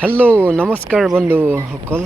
Hello नमस्कार बंधु सकल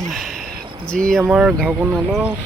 जी आमार गाँवखन अलप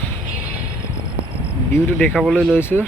भिउটো देखाবলৈ লৈছো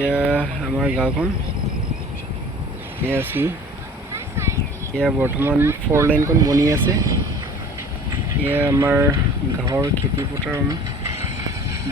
या आमार गाँवखन या আছিল या बर्तमान 4 लाइन कोन बनि আছে या आमार गाँवर खेती पथार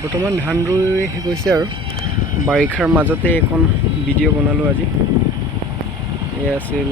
बर्तमान धान रुई গৈছে আৰু बारिखार মাজতে এখন ভিডিও বনালো আজি या আছিল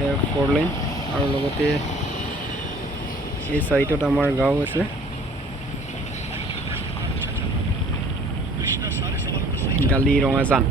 या 4 लाइन और लगते साइडत आमार गाँव আছে गाली रंगाजान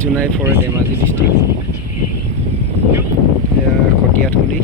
जुनाई फरे धेमाजी डिस्ट्रिक्ट कटियाथली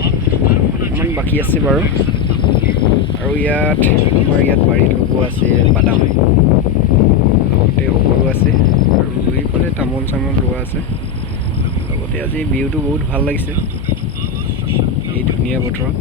मान बाकी আছে बारू और इयात आमार इयात बारित लगोৱা আছে बादाम लगते সকলো আছে और दुईफाले तामोल चामोल रोৱা আছে लगते আজি ভিউটো बहुत ভাল লাগিছে এই ধুনিয়া বতৰত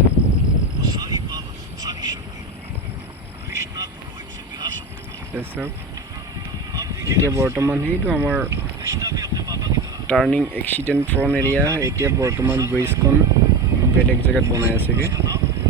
এতিয়া বৰ্তমান সেইটো আমাৰ টাৰ্নিং এক্সিডেন্ট ফ্ৰন এৰিয়া এতিয়া বৰ্তমান ব্ৰিজখন বেলেগ জায়গাত বনাই আছেগে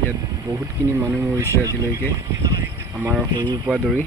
ইয়াত বহুতখিনি মানুহ মৰিছে আজিলৈকে আমাৰ সৰুৰ পৰা ধৰি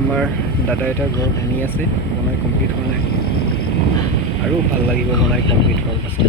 आमार दादा एटार घर बनी आछे बनाई कमप्लीट होৱা নাই আৰু ভাল লাগিব बनाई कमप्लीट হোৱাৰ পাছত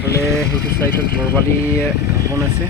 ফলে সেইটো সাইডত বৰবালি বন আছে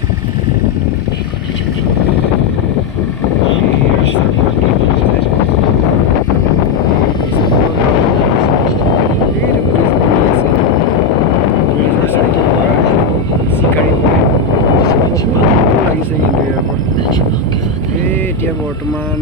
এতিয়া বৰ্তমান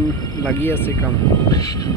লাগি আছে কাম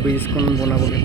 ব্ৰিজখন বনাবলৈ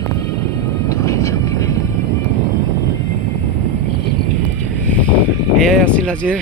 এয়াই আছিল আজিৰ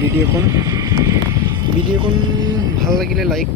ভিডিঅ'খন ভাল লাগিলে লাইক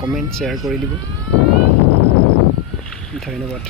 কমেন্ট শ্বেয়াৰ কৰি দিব ধন্যবাদ।